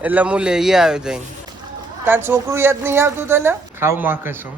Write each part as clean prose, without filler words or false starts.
એટલે હું લઈ આવ્યો જઈને. તાર છોકરું યાદ નહીં આવતું તને? ખાવ માં કશો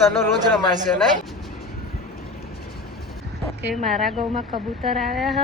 તને રોજ રમાશે નહીં કે મારા ગૌમાં કબૂતર આવ્યા હ.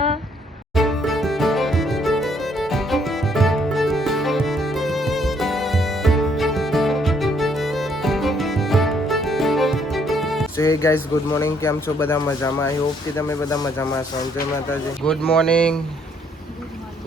સો હે ગાઈસ, ગુડ મોર્નિંગ. કેમ છો બધા? મજામાં? આઈ હોપ કે તમે બધા મજામાં છો. જય માતાજી. Good morning.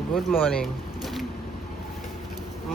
ગુડ મોર્નિંગ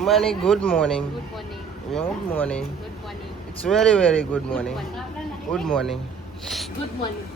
મની. Good morning. Good morning. It's very very good morning. Good morning. Good morning.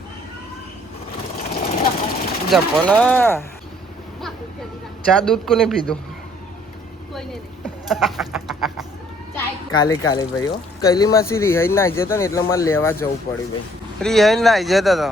જપના ચા દૂધ કોને પીધું? કાલે ભાઈ હો કૈલી માસી રિહાઈ નાઈ જતો ને એટલે મારે લેવા જવું પડ્યું ભાઈ. રિહાઈ નાઈ જતો તો.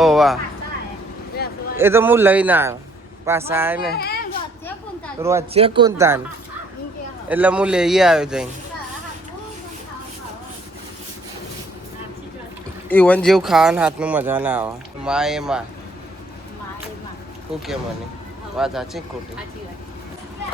ઓ વાહ, એ તો હું લઈને આવ્યો પાછા આવે ને રોજ છે કુંતાન એટલે હું લઈ આવ્યો જઈને. ઈવન જેવું ખાવાનું હાથનું મજા ના આવે. માં શું કે મને વાત સાચી ખોટી?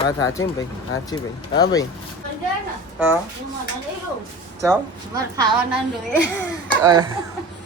વાત સાચી ને ભાઈ, સાચી ભાઈ. હા ભાઈ. હા ચાલ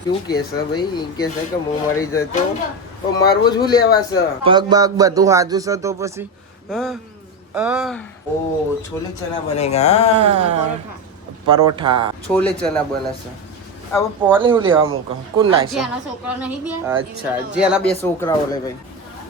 શું કે છે ભાઈ? એમ કે છે કે હું મરી જતો તો મારવું શું લેવા છે? પગ બગ બધું હાજુ છે તો પછી ઓ છોલે ચના બનેગા. પરોઠા છોલે ચના બને છે. હવે પોની હું લેવા મૂકો? કોણ નાખશે? અચ્છા, જેના બે છોકરાઓ લે ભાઈ.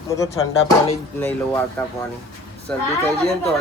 હું તો ઠંડા પાણી જ નહીં લઉં, આવતા પાણી શરદી થઈ જાય ને તો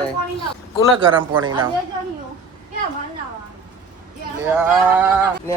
કોના ગરમ પાણી ના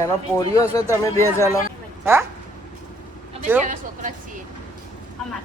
એનો પોરિયો છે. તમે બે જણો હા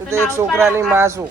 તો એક છોકરાની માં છું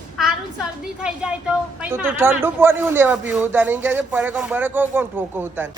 તો તું ઠંડુ પાણી હું લેવા પીવું? તને કે છે પરેકમ ભરે કોણ ઠોકો તાન?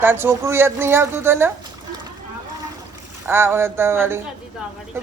તાર છોકરું યાદ નહીં આવતું તને?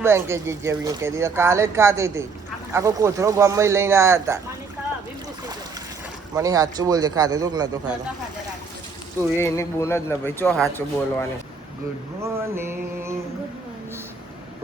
બેંકે જેવી કહી દીધા. કાલે જ ખાતી હતી. આખો કોથળો ગામમાં લઈને આવ્યા હતા. મને સાચું બોલજે, ખાધું તું કે નતું ખાધું? તું એની બોન જ ને ભાઈ, ચો સાચું બોલવાની. Good morning.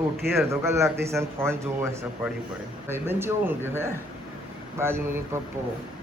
ઉઠી અડધો કલાકથી સન ફોન જોવો હશે પડી પડે. ભાઈબંધ જેવો ઊંઘ્યો હે બાજુની પપ્પો.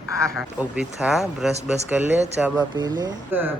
આહા ઊભી થા, બ્રશ બસ કરી લે, ચા બા પી લે.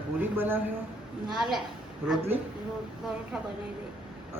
પૂરી બનાવ્યો? રોટલી?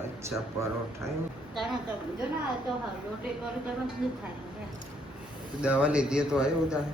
અચ્છા પરોઠા. દવા લીધી તો આવ્યો તા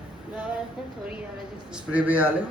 સ્પ્રે બી આલ્યો?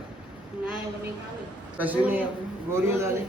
કશું નહીં. ગોળીઓ ચાલી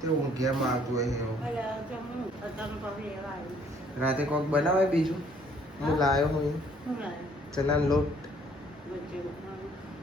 તે ઊંઘ્યામાં આવતું હોય એવું. રાતે કોક બનાવે બીજું? હું લાવ્યો હું ચનાનો લોટ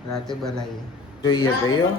રાતે બનાવીએ. જોઈએ ભાઈઓ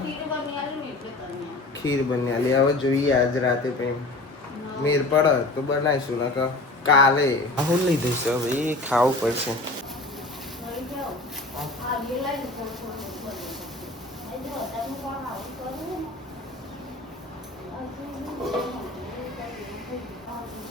ખીર બની હવે જોઈએ આજ રાતે પછી મેર પડે તો બનાવીશું ને કાલે હું લઈ દઈશું. ભાઈ ખાવું પડશે.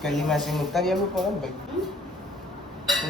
કલી માસી ઉતારી આપવું પડે ને ભાઈ.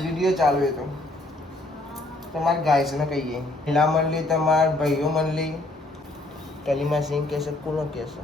વિડીયો ચાલુ એ તો તમારે ગાય છે ને કહીએ હિલા મંડલી, તમારા ભાઈઓ મંડલી, કલીમા સિંહ કહેશે, કોનો કહેશે?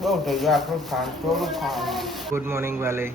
બહુ થઈ ગયું આખું ખાન, થોડું ખાન. ગુડ મોર્નિંગ વાલે,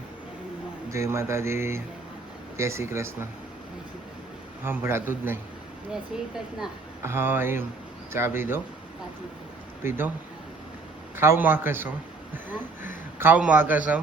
જય માતાજી, જય શ્રી કૃષ્ણ. સંભળાતું જ નહીં. હા એમ. ચા પીધો? પીધો? ખાવ માં કશો? ખાવ માં કશો?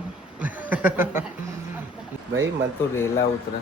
ભાઈ મને તો રેલા ઉતરે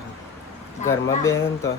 ઘરમાં બે તો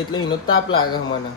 એટલે એનો તાપ લાગે મને.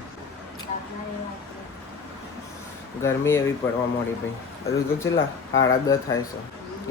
ગરમી એવી પડવા માંડી ભાઈ. હજુ તો છેલ્લા 10:30 થાય છે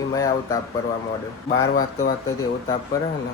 એમાં આવો તાપ પડવા માંડ્યો. 12 વાગતા એવો તાપ પડે ને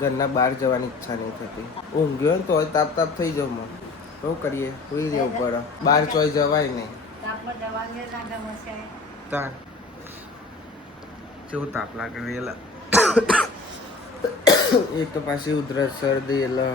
ઘરના બહાર જવાની ઈચ્છા નહીં થતી. ઊંઘ્યો ને તો તાપ થઈ જાવ મને. શું કરીએ? સુઈ રહેવું પડે. બહાર ચોઈ જવાય નહીં. તાર કેવું તાપ લાગે રેલા. એક તો પાછી ઉધરસ શરદી એટલે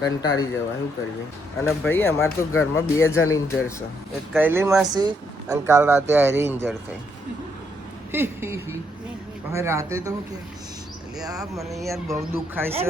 કંટાળી જવા. શું કરીએ? અને ભાઈ અમારે તો ઘરમાં 2 જણ ઇન્જર છે. એક કૈલી માસી અને કાલ રાતે હારી ઇન્જર થઈ. હવે રાતે તો શું કે મને યાર બહુ દુખાય છે.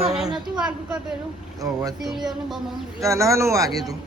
તને વાગે તું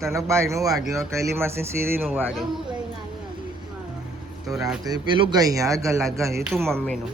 તને બાયનું વાગ્યો કૈલી માસી સીરીનું વાગ્યું તો રાતે પેલું ગઈ હા ગલા ગઈ તું મમ્મીનું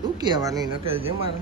તું કહેવાનું એને કહેજે મારે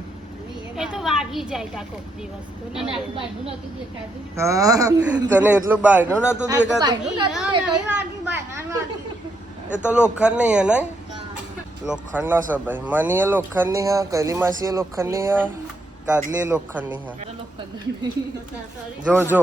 એ તો વાગી જાય તા કોક દિવસ તો અને આ બાયનું નતું દેખાતું હા તને એટલું બાયનું નતું દેખાતું એ તો લોખંડ નહીં હે નહીં લોખંડ નો છે ભાઈ મની એ લોખંડ ની હા કૈલી માસી એ લોખંડ ની હા કાદલી એ લોખંડ ની હા જો જો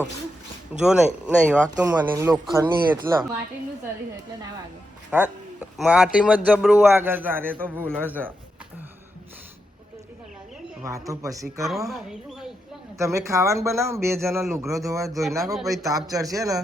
જો નહીં વાગતું મને લોખંડ ની એટલે માટીનું શરીર એટલે ના વાગે હા માટીમાં જ જબરું વાગે તારે તો ભૂલ છે વાતો પછી કરો તમે ખાવાનું બનાવો 2 જણા લુગરો ધોઈ નાખો પછી તાપ ચડશે ને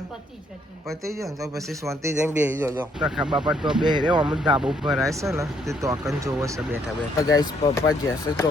પતી જાય તો પછી શાંતિ જઈને બેસી જજો રખા બાપા તો બે રે અમુક ધાબા ઉપર આવે છે ને તે તોકન જોવો છે બેઠા બેઠા ગાઈસ પપ્પા જશે તો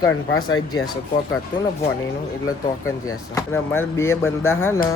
કનભા સાઈડ જશે કોક હતું ને ભણીનું એટલે તોકન જશે અને અમારે 2 બંદા હા ને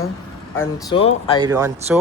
અંશો આયરો અંશો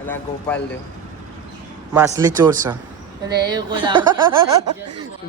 અને આ ગોપાલ દેવ માછલી ચોર છે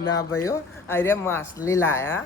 ના ભાઈઓ અરે માછલી લાયા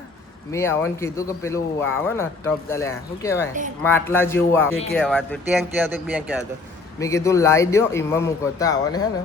મેં આવવાનું કીધું કે પેલું આવે ને ટપ ચાલ્યા શું કહેવાય માટલા જેવું આવે કહેવાતું ટેન્ક કહેવાતું બેંક કહેવાતું મેં કીધું લાવી દો એમાં મૂકો તો આવવાને હે ને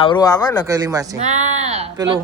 આવરો આવે ને કૈલી માસી પેલું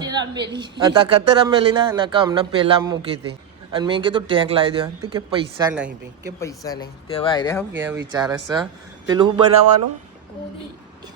હતા કતે રમેલી ને કે અમને પેલા મૂકી હતી અને મેં કીધું ટેન્ક લાવી દો તો કે પૈસા નહીં ભાઈ કે પૈસા નહીં તેવા આરે હું કે વિચારે છે પેલું શું બનાવવાનું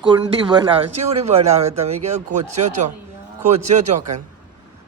કુંડી બનાવે ચીવડી બનાવે તમે કે ખોચ્યો ચોકન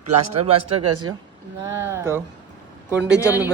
પ્લાસ્ટર બાસ્ટર કરશો તો કુંડી ચમની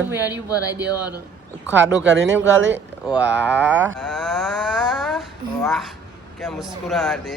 ભરાઈ દેવાનો ખાડો કરીને એમ ખાલી વાહ વાહ કે મુસ્કુરાટે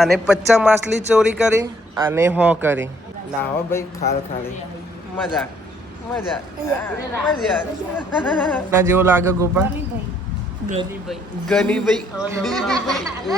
આને 50 માછલી ચોરી કરી અને હો કરી લાવો ભાઈ ખાલી મજા ના જેવો લાગે ગોપાલ ગનીભાઈ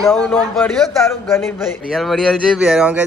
નવું નામ પડ્યો તારું ગનીભાઈ રિયલ વડિયાલ જે બેરંગ છે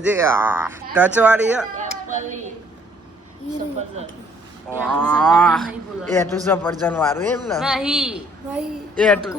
ટચ વાળી એટું સફરજન વાળું એમ ને એટું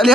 અરે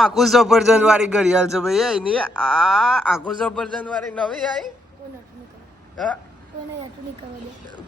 આખું સફરજન વાળી ઘડિયાળ છે ભાઈ એની આખું સફરજન વાળી નવી આવી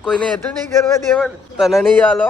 કોઈને એટું નહીં કરવા દેવાનું તને નહીં હાલો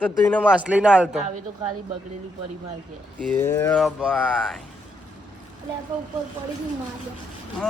તો તું એને માછલી ના હાલતો હવે તો ખાલી બગડેલી પડી મારકે એ ભાઈ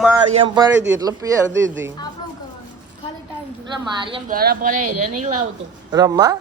મારી એમ પડી હતી એટલે પહેર દીધી મારિયમ ગળા પડે એને નહીં લાવતો રમવા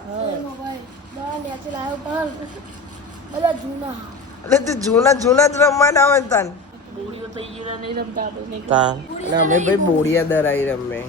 એટલે તું જૂના જ રમવાના આવે ને તાન બોડીઓ થઈ ગયેલા નહીં રમતા તો નહીં તાન અને અમે ભાઈ બોડિયા દરાઈ રમે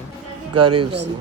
ગરીબ છે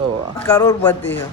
ઓ કરોડપતિ છે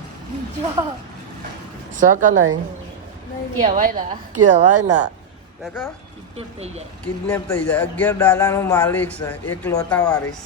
સકા નહીં કહેવાય ના કિડનેપ થઈ જાય 11 ડાલાનો માલિક છે એક લોતા વારીશ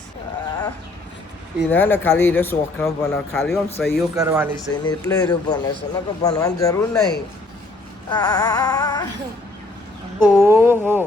એને ને ખાલી એને શોખનો બને ખાલી આમ સહીઓ કરવાની છે ને એટલે એ બને છે ને ભણવાની જરૂર નહીં ઓહો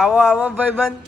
આવો ભાઈબંધ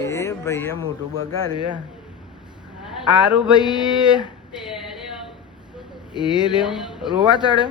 એ ભાઈ મોટું બગાડ્યું આરું ભાઈ એ રહ્યો રોવા ચડ્યો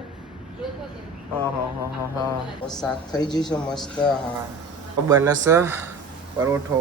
શાક થઈ જશે મસ્ત હા બને છે પરોઠો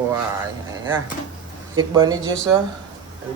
એક બની જશે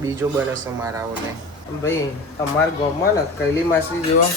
બીજો બને છે મારા ઓલે ભાઈ અમારા ગામમાં ને કૈલી માસી જેવા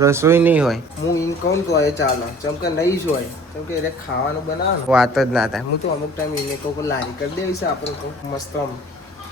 રસોઈ નહીં હોય હું એમ કહું તો એ ચાલો ચમ કે નહીં જ હોય ચમ કે એટલે ખાવાનું બનાવે વાત જ ના થાય હું તો અમુક ટાઈમ એને કહું કે લારી કરી દેવી છે આપણે તો મસ્ત આમ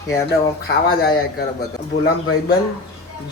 હેડા આમ ખાવા જ આયા કરે બધા ભોલામ ભાઈબંધ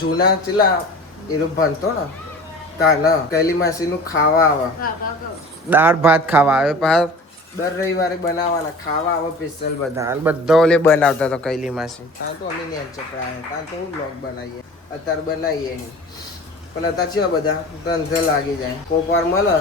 જૂના ચેલા એનો ભણતો ને તા ન કૈલી માસીનું ખાવા આવે દાળ ભાત ખાવા આવે પાછા દર રવિવારે બનાવવાના ખાવા આવે સ્પેશિયલ બધા અને બધા ઓલે બનાવતા તો કૈલી માસી ત્યાં તો અમે નેમ ચકડાય ત્યાં તો બ્લોગ બનાવીએ અત્યારે બનાવીએ પણ અત્યારે છે બધા ધંધે લાગી જાય પોપાર મળે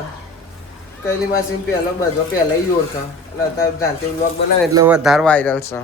કૈલી માસી પહેલો બધો પહેલાં જ ઓળખા અને અત્યારે જાણતી બ્લોગ બનાવે એટલે વધારે વાયરલ છે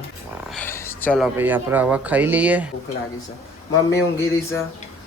ચલો ભાઈ આપણે હવે ખાઈ લઈએ ભૂખ લાગી છે મમ્મી ઊંઘી રહી છે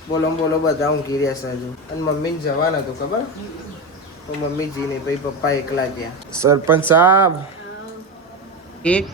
બોલો બધા ઊંઘી રહ્યા છે હજુ અને મમ્મીને જવાનું હતું ખબર તો મમ્મીજી ને ભાઈ પપ્પા એકલા ગયા સરપંચ સાહેબ 1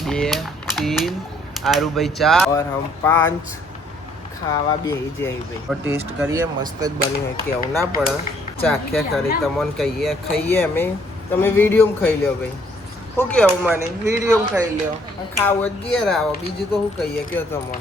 2 3 આરુભાઈ 4 और हम 5 ખાવા બેહી જાય ભાઈ ટેસ્ટ કરીએ મસ્ત જ બન્યું હોય કેવું ના પડે ચાખ્યા કરી તમને કહીએ ખાઈએ અમે તમે વિડીયોમાં ખાઈ લો ભાઈ શું કેવું મને વિડીયો ખાઈ લ્યો અને ખાવું જ ઘેર આવો બીજું તો શું કહીએ કયો તમને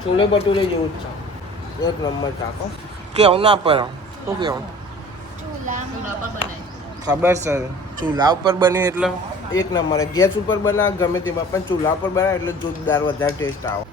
છોલે ભટુરે જેવું જ છે એક નંબર કાકો કેવું ના પર શું કેવું ખબર સર ચૂલા ઉપર બન્યું એટલે એક નંબર ગેસ ઉપર બનાવે ગમે તેમાં પણ ચૂલા ઉપર બનાવે એટલે જોરદાર વધારે ટેસ્ટ આવે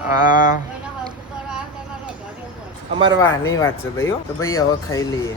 હા અમારે વાહની વાત છે ભાઈ તો ભાઈ હવે ખાઈ લઈએ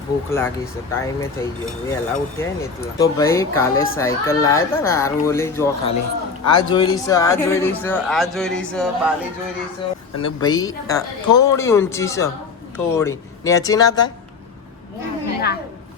ભૂખ લાગી છે ટાઈમે થઈ ગયો વહેલા ઉઠ્યા ને એટલે તો ભાઈ કાલે સાયકલ લાવ્યા હતા ને આરું ઓલી જો ખાલી આ જોઈ રહી છે આ જોઈ રહી છે આ જોઈ રહી છે બાલી જોઈ રહી છે અને ભાઈ થોડી ઊંચી છે થોડી નેચી ના થાય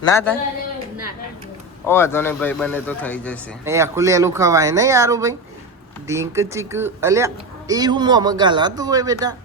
ના થાય ઓ તો ને ભાઈ બને તો થઈ જશે એ આખું લેલું ખવાય નહીં યારું ભાઈ ઢીંક ચીક અલ્યા એ હું મોમાં ગાલાતું હોય બેટા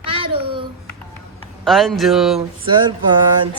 અંજુ સરપંચ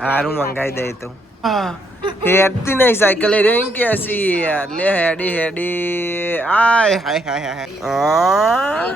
હારું મંગાઈ દે તો હેડતી નહીં સાયકલ રેમ કે યાર લે હેડી હેડી આય હાય હાય હાય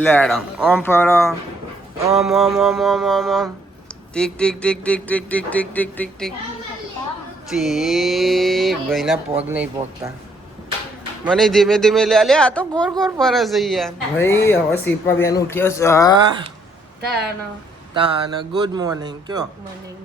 લેડો ઓમ ફરો ઓમ ઓમ ઓમ ઓમ ઓમ ઓમ ટીક ટીક ટીક ટીક ટીક ટીક ટીક ટીક ટીક ટીક ટીક ભાઈના પગ નહીં પોગતા મને ધીમે ધીમે લે લે આ તો ગોર ગોર ફરે છે યાર ભાઈ હવે સીપા બેન ઉઠ્યો છે તાન ગુડ મોર્નિંગ કયો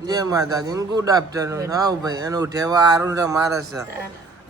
જય માતાજી ગુડ આફ્ટરનૂન હા ભાઈ એને ઉઠેવા આરું મારે છે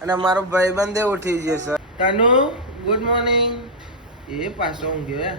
અને મારો ભાઈ બંધે ઉઠી ગયો છે તાનુ ગુડ મોર્નિંગ એ પાછો ઊંઘ્યો હે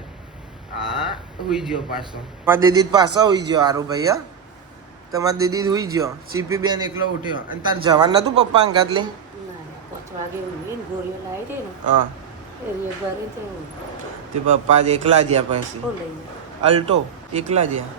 હા હુઈ ગયો પાછો મારા દીદી પાછો હુઈ ગયો આરું ભાઈ હા તમારી દીદી હુઈ ગયો સીપી બેન એકલો ઉઠ્યો અને તાર જવાન નતું પપ્પા અંગાત લઈ હા તે પપ્પા જ એકલા જ્યાં પછી અલ્ટો એકલા જ્યાં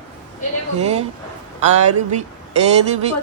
હે આરી ભી એરી ભી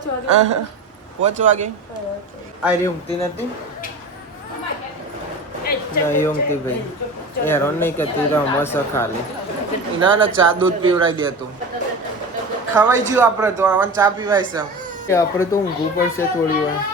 5 વાગે આરી ઊંઘતી નથી નહીં ઊંઘતી ભાઈ હેરાન નહીં કરતી રમસ ખાલી ના ના ચા દૂધ પીવડાવી દેતું ખવાઈ ગયું આપણે તો આવા ચા પીવાય છે આપણે તો ઊંઘવું પડશે થોડી વાર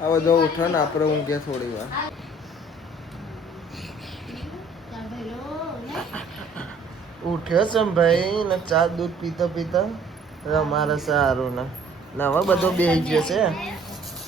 હવે જો ઉઠો ને આપણે ઊંઘે થોડી વાર ઉઠ્યો છે ભાઈ ને ચા દૂધ પીતો પીતો મારે સારું ને હવે બધો બેસી ગયો છે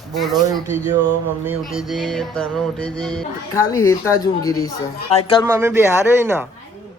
બોલો ઉઠી ગયો મમ્મી ઉઠી જઈ તને ઉઠી જઈ ખાલી હેતા જ ઊંઘી રહી છે સાયકલ મમ્મી બેહાર્યો ને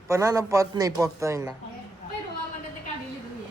પણ આને પત નહીં પગતો એના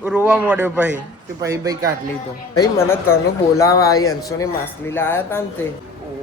રોવા મળ્યો ભાઈ કે ભાઈ કાઢ લીધો ભાઈ મને તને બોલાવા આવી અંશોની માછલી લાયા તા ને તે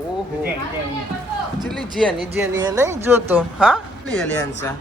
ઓહો ચલી જેની નહીં જોતો હા લે અંશા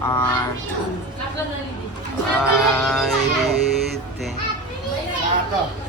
8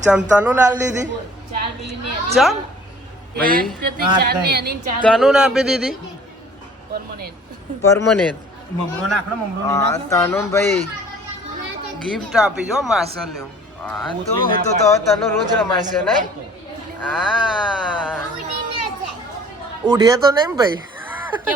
ચમતાનું નાલ દીધી ચમ ભાઈ તનું આપી દીધી પરમનેન્ટ હા તનું ભાઈ ગિફ્ટ આપી જો માસલ લ્યો હા તો તને રોજ રમાશે નહીં હા ઉઠે તો નહીં ભાઈ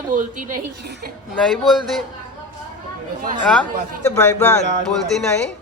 બોલતી નહીં નહીં બોલતી હા તો ભાઈ બાદ બોલતી નહીં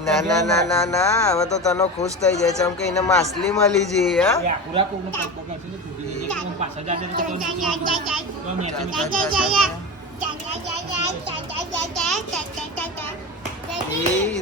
ના ના ના ના ના હવે તો તને ખુશ થઈ જાય છે એમ કે એને માછલી મળી જઈએ હા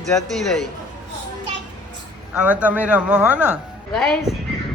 જતી રહી હવે તમે રમો હો ને ગાઈસ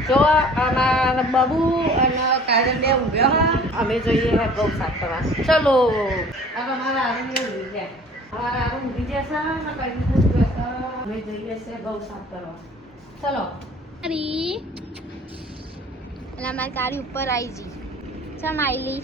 જો આમાં બાબુ અને કાજલ બે ઊંઘ્યા હા અમે જઈએ હે ગૌ સાફ કરવા ચલો હવે મારા આરું ઊંઘી જાય મારા આરું ઊંઘી જશે ને કઈ ખુશ બેસે અમે જઈએ છે ગૌ સાફ કરવા ચલો અરી અને અમારી ગાડી ઉપર આવી જી ચમ આઈલી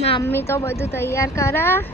મમ્મી તો બધું તૈયાર કરે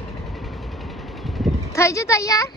થઈ જ તૈયાર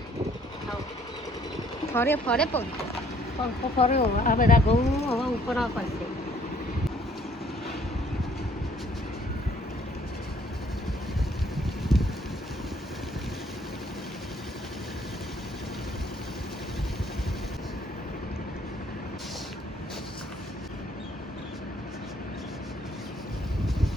ફરે ફરે પંખો ફર્યો આ બધા ઘઉં હવે ઉપર પડશે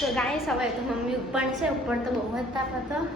તો ગાઈસ હવે તો મમ્મી ઉપર છે ઉપર તો બહુ જ તાપ હતો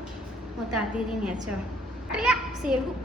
હું તાતી રહી ને છે સેલું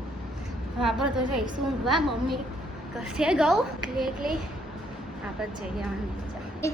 આપણે તો જઈશું ઊંઘવા મમ્મી કરશે ગઉં એટલે આપણે જઈ આવવાની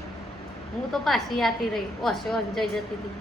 હું તો પાછી આતી રહી ઓછો અંજાઈ જતી હતી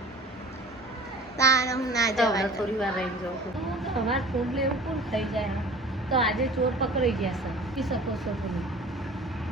તારા હું ના તો હવે જવાય થોડી વાર રહી જાઉં છું તમારે ફોન લેવું કોણ થઈ જાય તો આજે ચોર પકડાઈ ગયા છે પી શકો છો તમે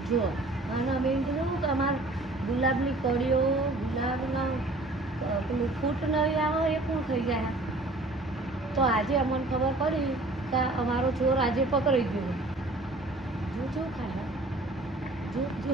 જો અને અમે એમ કીધું કે અમારે ગુલાબની કળીઓ ગુલાબના પેલું ફૂટ નવી આવે એ કોણ થઈ જાય તો આજે અમને ખબર પડી કે અમારો ચોર આજે પકડાઈ ગયો જો જો ખાય જો જો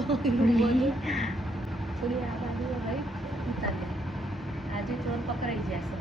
થોડી આ બાજુ રહી ઉતાર્યા આજે ચોર પકડાઈ ગયા છે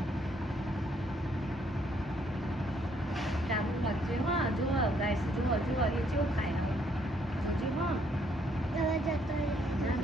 ચાલુ રાખજે હા જો ગાઈસ જો હજુ એ કેવું ખાય હજી હા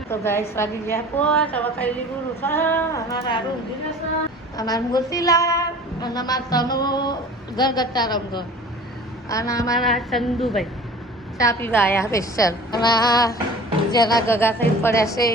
તો ગાઈસ વાગી ગયા પોત હવે ખાઈ લીધું અમારા આડું ઊંઘી જશે અમારા મૂર્તિલાલ અને અમારા તનો ઘરગથ્થા રમતો અને અમારા ચંદુભાઈ ચા પીવા આવ્યા સ્પેશિયલ અને આ જેના ગગા થઈ પડ્યા છે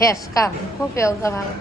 હેસકામ શું કહેવું તમારું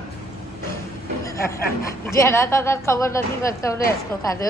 જેના તો ખબર નથી પડતી તમને હેસકો ખાધો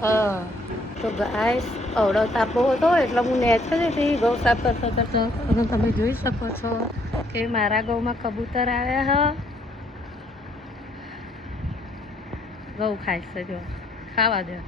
હા તો ગાઈસ અવડો તાપો હતો એટલે હું નેચર હતી ગૌ સાફ કરતો કરતો અને તમે જોઈ શકો છો કે મારા ગૌમાં કબૂતર આવ્યા ગૌ ખાય છે જો ખાવા દે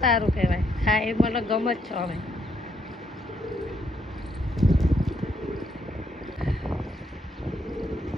સારું કહેવાય ખાય એ મને ગમે જ છો અમે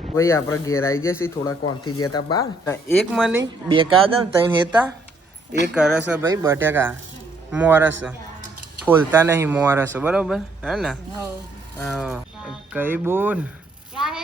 ભાઈ આપણે ઘેર આવી જશે થોડા કોમથી જતા બા એક મની બે કાદા ત્રણ હેતા એ કરે છે ભાઈ બટેકા મોરસ ફોલતા નહીં મોરસ બરોબર હે ને કઈ બોન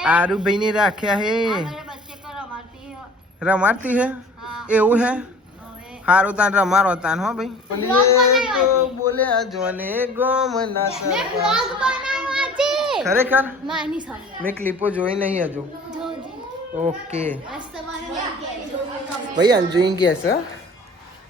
આરુ ભાઈ ને રાખ્યા હે રમાડતી હે એવું હે હારું તાન રમારો તાન હો ભાઈ બોલે જોને ગોમ ના ખરેખર મેં ક્લિપો જોઈ નહીં હજુ ઓકે ભાઈ અંજુ એમ કહે છે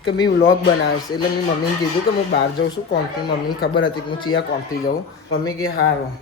કે મેં વ્લોગ બનાવ્યો છે એટલે મેં મમ્મીને કીધું કે હું બહાર જાઉં છું કોમથી મમ્મીને ખબર હતી કે હું ચિયા કોમથી જાઉં મમ્મી કે હારું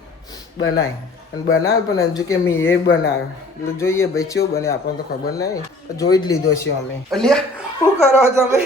બનાય અને બનાવ્યો પણ અંજુ કે મેં એ બનાવ્યો એટલે જોઈએ ભાઈ ચેવું બને આપણને તો ખબર નહીં જોઈ જ લીધો છે અમે અલ્યા શું કરો તમે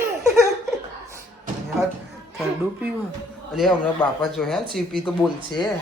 ઠંડુ પીવું અરે હમણાં બાપા જો હે સીપી તો બોલશે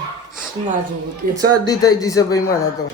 શરદી થઈ જશે ભાઈ મને તો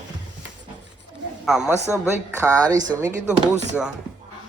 આમાં છે ભાઈ ખારી છે મેં કીધું હું છે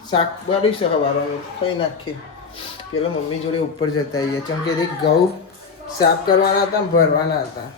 શાક બારી છે સવારમાં ખાઈ નાખીએ પેલા મમ્મી જોડે ઉપર જતા આવીએ ચમ કે ઘઉં સાફ કરવાના હતા ભરવાના હતા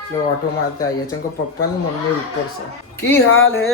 એટલે ઓટો મારતા આવીએ ચમ કે પપ્પાની મમ્મી ઉપર છે કી હાલ હે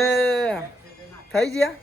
થઈ ગયા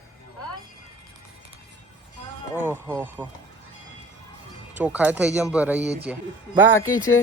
ઓહો હો ચોખ્ખા થઈ જેમ ભરાઈએ છીએ બાકી છે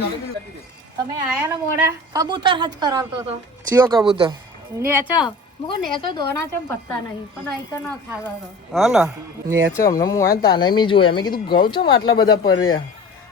તમે આયા ને મોડા કબૂતર હજ કરાવતો હતો ચિયો કબૂતર નેચો મુકો નેચો દોના છે પત્તા નહીં પણ અહીં તો ન ખાવા તો હા ને નેચો અમને હું આ તાને મેં જોયા મેં કીધું ગૌ છો આટલા બધા પડ્યા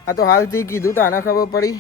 આ તો હાલથી કીધું તાને ખબર પડી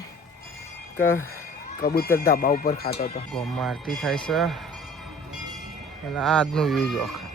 કે કબૂતર ધાબા ઉપર ખાતો હતો ગોમાં આરતી થાય છે અને આ આજનું વ્યૂ જો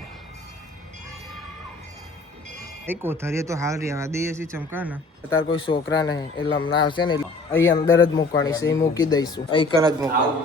એ કોથળીએ તો હાલ રહેવા દઈએ છીએ ચમકા ને અત્યારે કોઈ છોકરા નહીં એટલે હમણાં આવશે ને અહીં અંદર જ મૂકવાની છે એ મૂકી દઈશું અહીં કર જ મૂકવાનું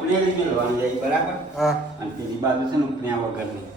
હા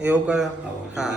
એવું કરો હા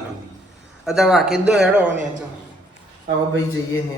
અત્યારે વાંકી દો હેડો ને હવે ભાઈ જઈએ ને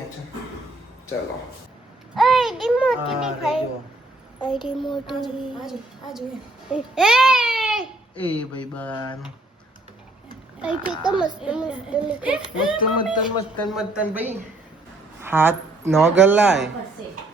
ચલો એ ભાઈ બાન મસ્તન ભાઈ હાથ ન ગલાય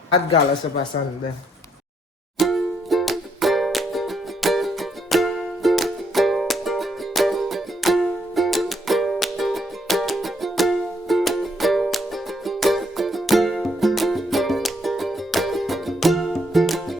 હાથ ગાલે છે પાછા અંદર